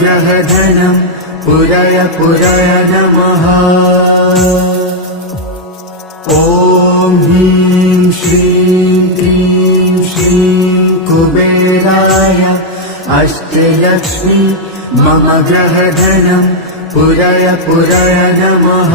ग्रहधनं पुरय पुरय नमः। ॐ ह्रीं श्रीं क्लीं श्रीं कुबेराय अष्टलक्ष्मी मम ग्रहधनं पुरय पुरय नमः।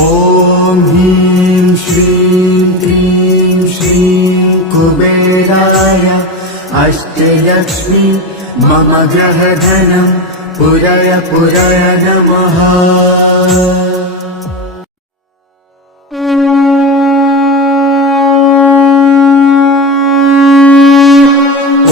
ॐ ह्रीं श्रीं क्लीं श्रीं कुबेराय अष्टलक्ष्मी मम ग्रहधनं पुरय पुरय नमः।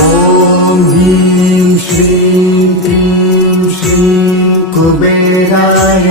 ॐ ह्रीं श्रीं क्लीं श्रीं कुबेराय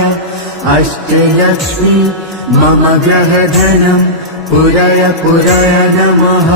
अष्टलक्ष्मी मम ग्रहधनं पुरय पुरय नमः।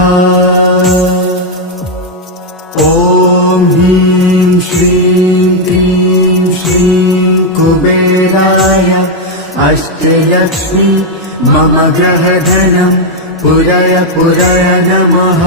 ॐ ह्रीं श्रीं क्लीं श्रीं कुबेराय अष्टलक्ष्मी मम ग्रहधनं पुरय पुरय नमः।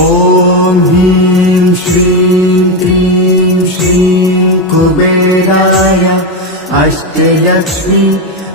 ॐ ह्रीं श्रीं क्लीं श्रीं कुबेराय अष्टलक्ष्मी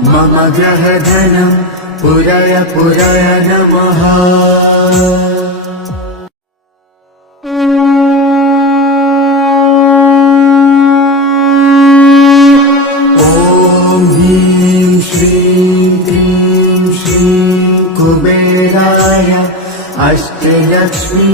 मम ग्रहधनं पुरय पुरय नमः। ॐ ह्रीं श्रीं क्लीं श्रीं कुबेराय अष्टलक्ष्मी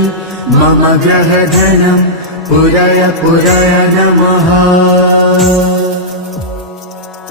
मम ग्रहधनं पुरय पुरय नमः।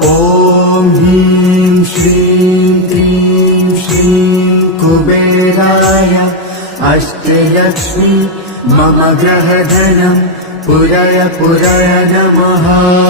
ॐ ह्रीं श्रीं क्लीं श्रीं कुबेराय अष्टलक्ष्मी मम ग्रहधनं पुरय पुरय नमः।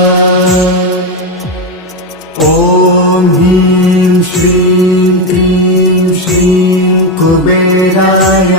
ॐ ह्रीं श्रीं क्लीं श्रीं कुबेराय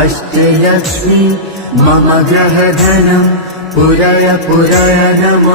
अष्टलक्ष्मी मम ग्रहधनं पुरय पुरय नमः।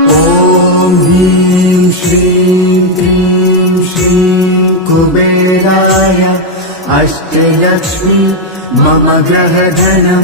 ॐ ह्रीं श्रीं क्लीं श्रीं कुबेराय अष्टलक्ष्मी मम ग्रहधनं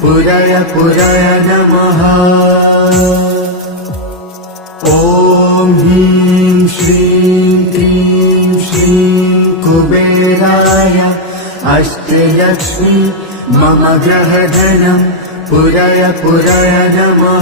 पुरय पुरय नमः। ॐ ह्रीं श्रीं क्लीं श्रीं कुबेराय अष्टलक्ष्मी मम ग्रहधनं पुरय पुरय नमः।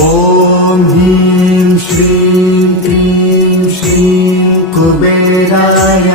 ॐ ह्रीं श्रीं क्लीं श्रीं कुबेराय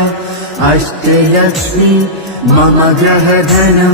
अष्टलक्ष्मी मम ग्रहधनं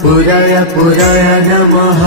पुरय पुरय नमः।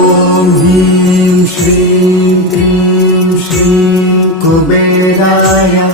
ॐ ह्रीं श्रीं क्लीं श्रीं कुबेराय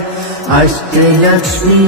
अष्टलक्ष्मी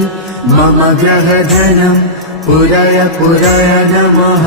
मम ग्रहधनं पुरय पुरय नमः।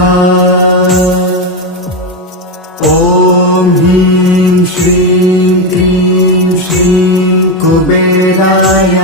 ॐ ह्रीं श्रीं क्लीं श्रीं कुबेराय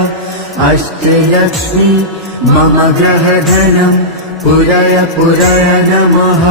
अष्टलक्ष्मी मम ग्रहधनं पुरय पुरय नमः।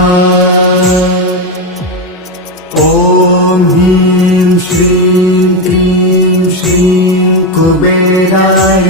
ॐ ह्रीं श्रीं क्लीं श्रीं कुबेराय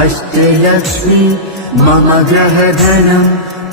अष्टलक्ष्मी मम ग्रहधनं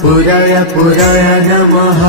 पुरय पुरय नमः।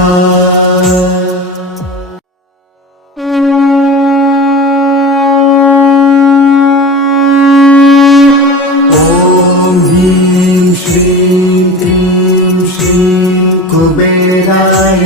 ॐ ह्रीं श्रीं क्लीं श्रीं कुबेराय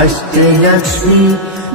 अष्टलक्ष्मी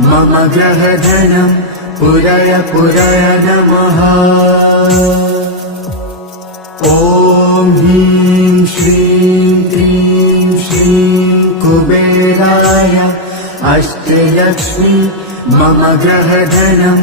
मम ग्रहधनं पुरय पुरय नमः। ॐ ह्रीं श्रीं क्लीं श्रीं कुबेराय अष्टलक्ष्मी मम ग्रहधनं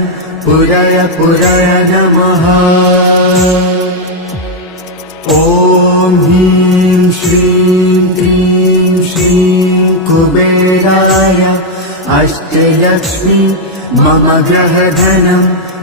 पुरय पुरय नमः। ॐ ह्रीं श्रीं क्लीं श्रीं कुबेराय अष्टलक्ष्मी मम ग्रहधनं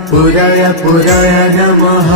पुरय पुरय नमः।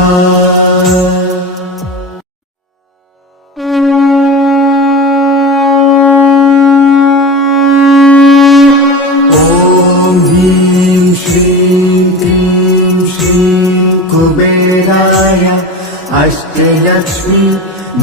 अष्टलक्ष्मी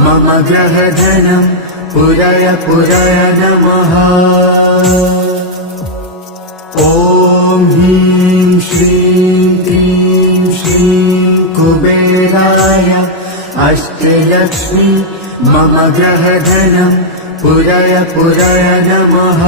मम ग्रहधनं पुरय पुरय नमः। ॐ ह्रीं श्रीं क्लीं श्रीं कुबेराय अष्टलक्ष्मी मम ग्रहधनं पुरय पुरय नमः।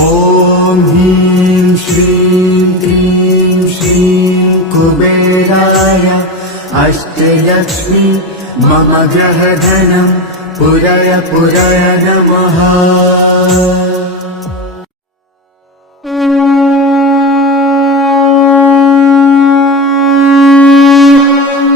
ॐ ह्रीं श्रीं क्लीं श्रीं कुबेराय अष्टलक्ष्मी मम ग्रहधनं पुरय पुरय नमः।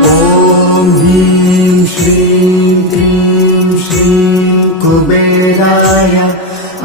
ॐ ह्रीं श्रीं क्लीं श्रीं कुबेराय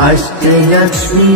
अष्टलक्ष्मी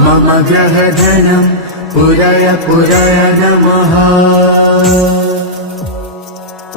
मम ग्रहधनं पुरय पुरय नमः।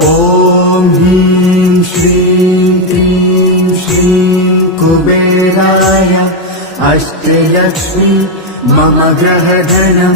ॐ ह्रीं श्रीं क्लीं श्रीं कुबेराय अष्टलक्ष्मी मम ग्रहधनं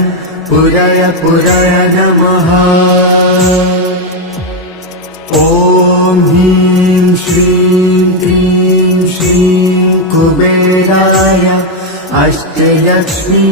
पुरय पुरय नमः। ॐ ह्रीं श्रीं क्लीं श्रीं कुबेराय अष्टलक्ष्मी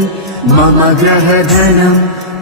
मम ग्रहधनं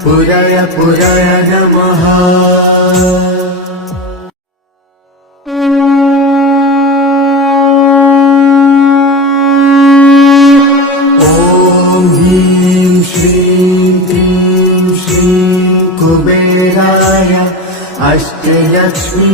पुरय पुरय नमः। ॐ ह्रीं श्रीं क्लीं श्रीं कुबेराय अष्टलक्ष्मी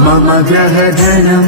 मम ग्रहधनं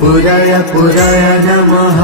पुरय पुरय नमः।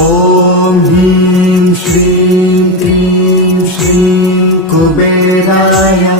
ॐ ह्रीं श्रीं क्लीं श्रीं कुबेराय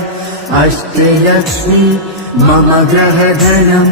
अष्टलक्ष्मी मम ग्रहधनं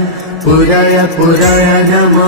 पुरय पुरय नमः।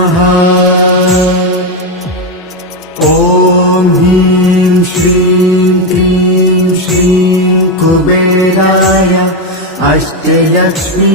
ॐ ह्रीं श्रीं क्लीं श्रीं कुबेराय अष्टलक्ष्मी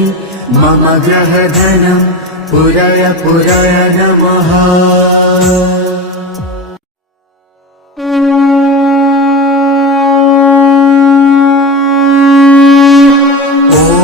मम ग्रहधनं पुरय पुरय नमः।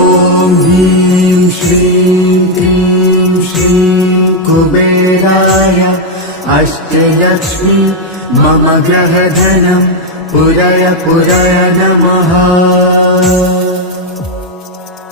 ॐ ह्रीं श्रीं क्लीं श्रीं कुबेराय अष्टलक्ष्मी मम ग्रहधनं पुरय पुरय नमः।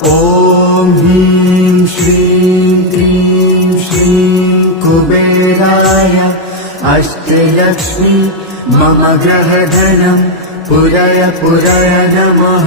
ॐ ह्रीं श्रीं क्लीं श्रीं कुबेराय अष्टलक्ष्मी मम ग्रहधनं पुरय पुरय नमः।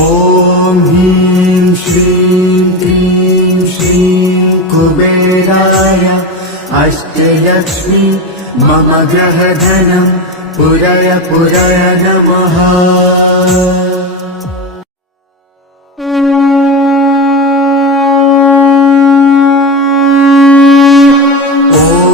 ॐ ह्रीं श्रीं क्लीं श्रीं कुबेराय अष्टलक्ष्मी मम ग्रहधनं पुरय पुरय नमः।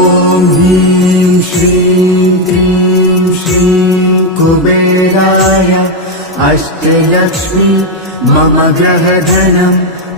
ॐ ह्रीं श्रीं क्लीं श्रीं कुबेराय अष्टलक्ष्मी मम ग्रहधनं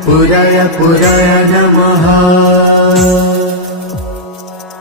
पुरय पुरय नमः।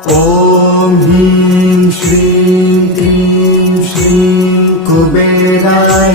ॐ ह्रीं श्रीं क्लीं श्रीं कुबेराय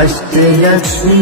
अष्टलक्ष्मी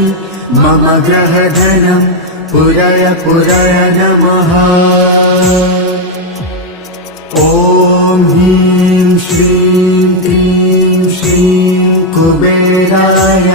मम ग्रहधनं पुरय पुरय नमः। ॐ ह्रीं श्रीं क्लीं श्रीं कुबेराय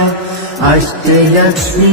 अष्टलक्ष्मी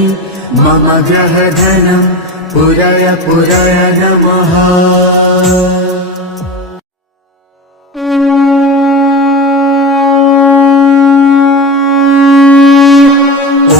मम ग्रहधनं पुरय पुरय नमः।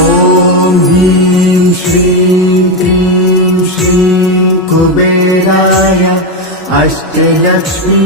ॐ ह्रीं श्रीं क्लीं श्रीं कुबेराय अष्टलक्ष्मी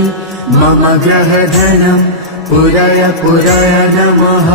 मम ग्रहधनं पुरय पुरय नमः।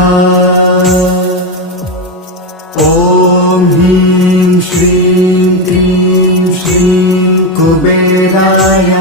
ॐ ह्रीं श्रीं क्लीं श्रीं कुबेराय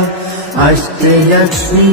अष्टलक्ष्मी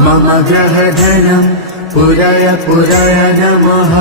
मम ग्रहधनं पुरय पुरय नमः।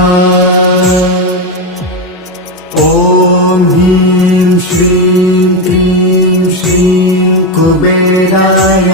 ॐ ह्रीं श्रीं क्लीं श्रीं कुबेराय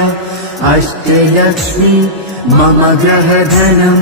अष्टलक्ष्मी मम ग्रहधनं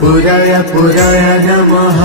पुरय पुरय नमः।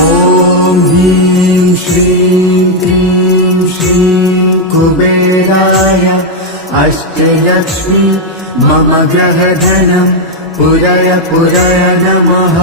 ॐ ह्रीं श्रीं क्लीं श्रीं कुबेराय अष्टलक्ष्मी मम ग्रहधनं पुरय पुरय नमः।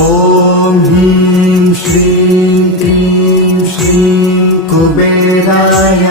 ॐ ह्रीं श्रीं क्लीं श्रीं कुबेराय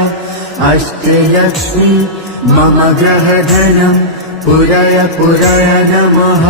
अष्टलक्ष्मी मम ग्रहधनं पुरय पुरय नमः।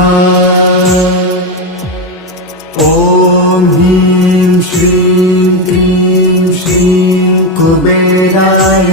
ॐ ह्रीं श्रीं क्लीं श्रीं कुबेराय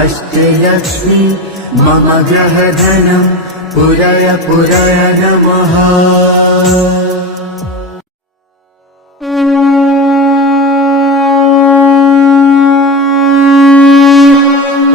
अष्टलक्ष्मी मम ग्रहधनं पुरय पुरय नमः।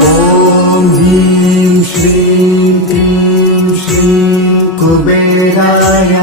ॐ ह्रीं श्रीं क्लीं श्रीं कुबेराय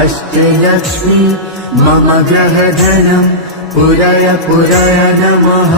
अष्टलक्ष्मी मम ग्रहधनं पुरय पुरय नमः।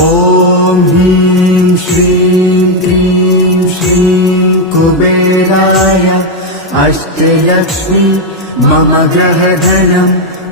ॐ ह्रीं श्रीं क्लीं श्रीं कुबेराय अष्टलक्ष्मी मम ग्रहधनं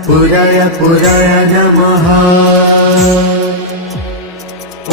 पुरय पुरय नमः।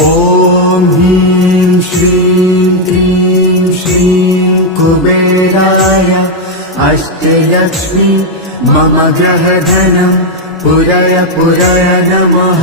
ॐ ह्रीं श्रीं क्लीं श्रीं कुबेराय अष्टलक्ष्मी मम ग्रहधनं पुरय पुरय नमः।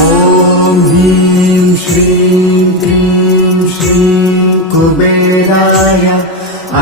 ॐ ह्रीं श्रीं क्लीं श्रीं कुबेराय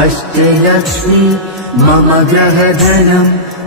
अष्टलक्ष्मी मम ग्रहधनं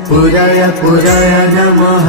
पुरय पुरय नमः।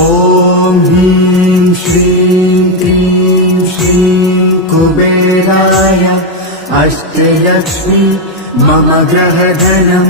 ॐ ह्रीं श्रीं क्लीं श्रीं कुबेराय अष्टलक्ष्मी मम ग्रहधनं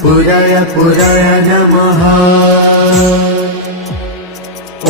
पुरय पुरय नमः।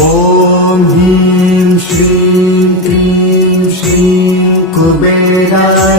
ॐ ह्रीं श्रीं क्लीं श्रीं कुबेराय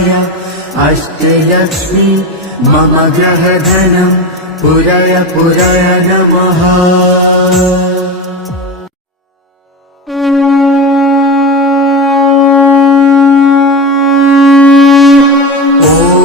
अष्टलक्ष्मी मम ग्रहधनं पुरय पुरय नमः।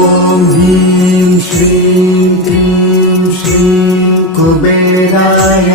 ॐ ह्रीं श्रीं क्लीं श्रीं कुबेराय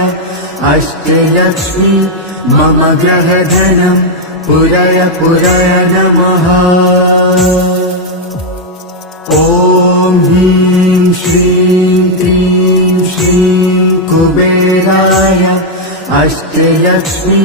अष्टलक्ष्मी मम ग्रहधनं पुरय पुरय नमः। ॐ ह्रीं श्रीं क्लीं श्रीं कुबेराय अष्टलक्ष्मी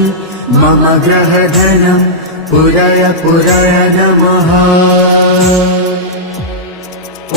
मम ग्रहधनं पुरय पुरय नमः।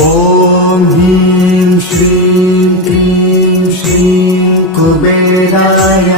ॐ ह्रीं श्रीं क्लीं श्रीं कुबेराय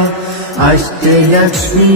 अष्टलक्ष्मी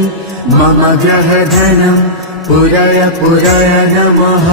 मम ग्रहधनं पुरय पुरय नमः।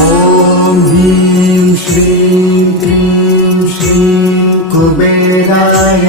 ॐ ह्रीं श्रीं क्लीं श्रीं कुबेराय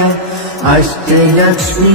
अष्टलक्ष्मी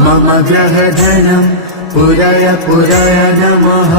मम ग्रहधनं पुरय पुरय नमः।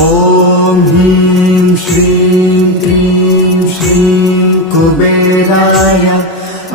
ॐ ह्रीं श्रीं क्लीं श्रीं कुबेराय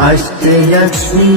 अष्टलक्ष्मी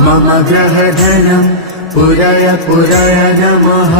मम ग्रहधनं पुरय पुरय नमः।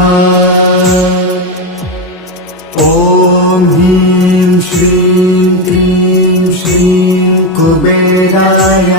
ॐ ह्रीं श्रीं क्लीं श्रीं कुबेराय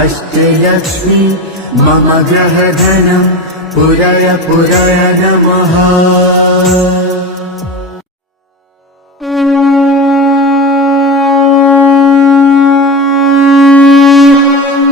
अष्टलक्ष्मी मम ग्रहधनं पुरय पुरय नमः।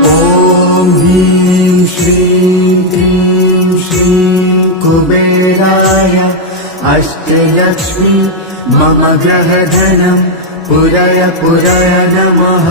ॐ ह्रीं श्रीं क्लीं श्रीं कुबेराय अष्टलक्ष्मी मम ग्रहधनं पुरय पुरय नमः।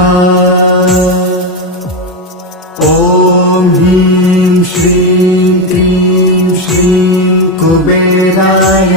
ॐ ह्रीं श्रीं क्लीं श्रीं कुबेराय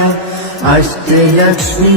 अष्टलक्ष्मी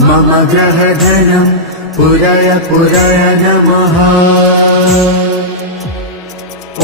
मम ग्रहधनं पुरय पुरय नमः।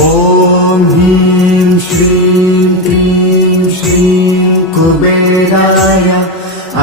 ॐ ह्रीं श्रीं क्लीं श्रीं कुबेराय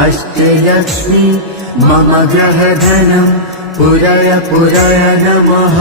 अष्टलक्ष्मी मम ग्रहधनं पुरय पुरय नमः।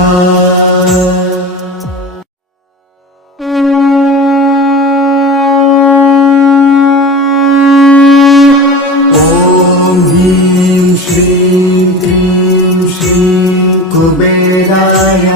ॐ ह्रीं श्रीं क्लीं श्रीं कुबेराय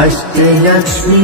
अष्टलक्ष्मी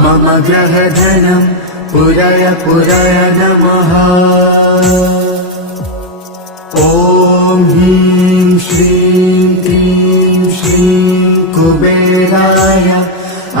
मम ग्रहधनं पुरय पुरय नमः। ॐ ह्रीं श्रीं क्लीं श्रीं कुबेराय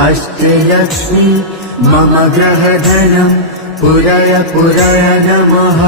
अष्टलक्ष्मी मम ग्रहधनं पुरय पुरय नमः।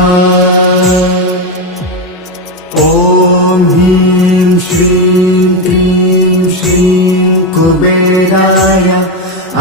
ॐ ह्रीं श्रीं क्लीं श्रीं कुबेराय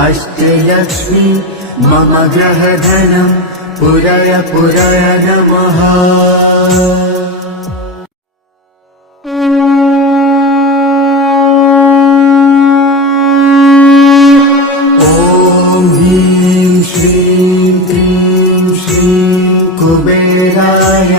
अष्टलक्ष्मी मम ग्रहधनं पुरय पुरय नमः। ॐ ह्रीं श्रीं क्लीं श्रीं कुबेराय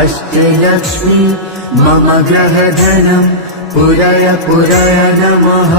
अष्टलक्ष्मी मम ग्रहधनं पुरय पुरय नमः।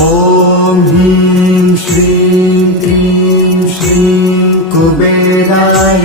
ॐ ह्रीं श्रीं क्लीं श्रीं कुबेराय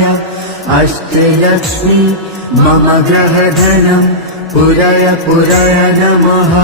अष्टलक्ष्मी मम ग्रहधनं पुरय पुरय नमः।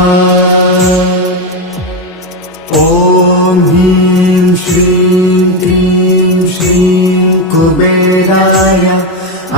ॐ ह्रीं श्रीं क्लीं श्रीं कुबेराय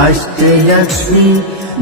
अष्टलक्ष्मी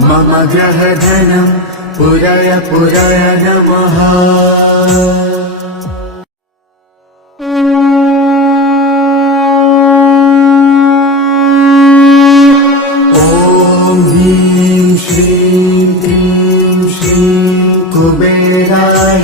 मम ग्रहधनं पुरय पुरय नमः। ॐ ह्रीं श्रीं क्लीं श्रीं कुबेराय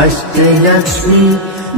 अष्टलक्ष्मी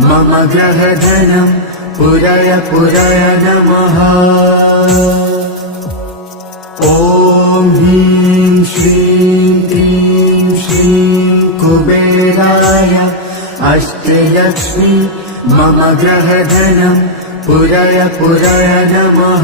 मम ग्रहधनं पुरय पुरय नमः। ॐ ह्रीं श्रीं क्लीं श्रीं कुबेराय अष्टलक्ष्मी मम ग्रहधनं पुरय पुरय नमः।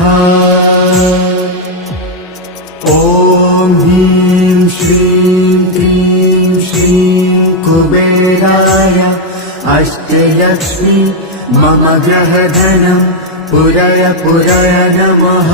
ॐ ह्रीं श्रीं क्लीं श्रीं कुबेराय अष्टलक्ष्मी मम ग्रहधनं पुरय पुरय नमः।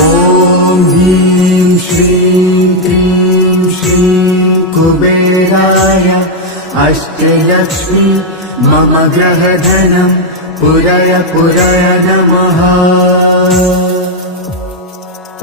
ॐ ह्रीं श्रीं क्लीं श्रीं कुबेराय अष्टलक्ष्मी मम ग्रहधनं पुरय पुरय नमः।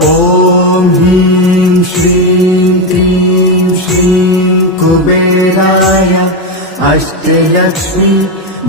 ॐ ह्रीं श्रीं क्लीं श्रीं कुबेराय अष्टलक्ष्मी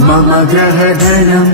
मम ग्रहधनं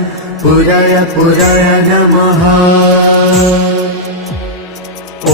पुरय पुरय नमः।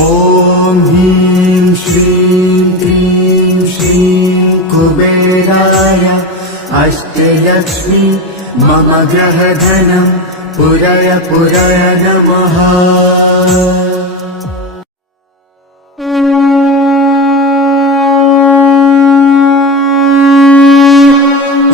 ॐ ह्रीं श्रीं क्लीं श्रीं कुबेराय अष्टलक्ष्मी मम ग्रहधनं पुरय पुरय नमः।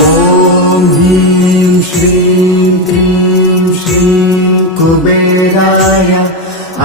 ॐ ह्रीं श्रीं क्लीं श्रीं कुबेराय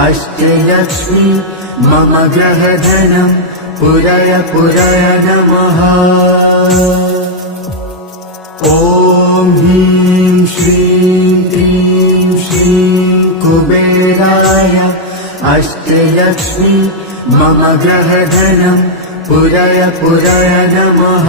अष्टलक्ष्मी मम ग्रहधनं पुरय पुरय नमः। ॐ ह्रीं श्रीं क्लीं श्रीं कुबेराय अष्टलक्ष्मी मम ग्रहधनं पुरय पुरय नमः।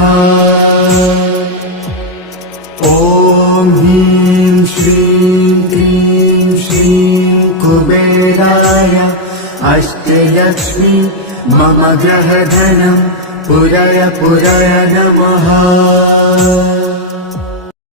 ॐ ह्रीं श्रीं क्लीं श्रीं कुबेराय अष्टलक्ष्मी मम ग्रहधनं पुरय पुरय नमः।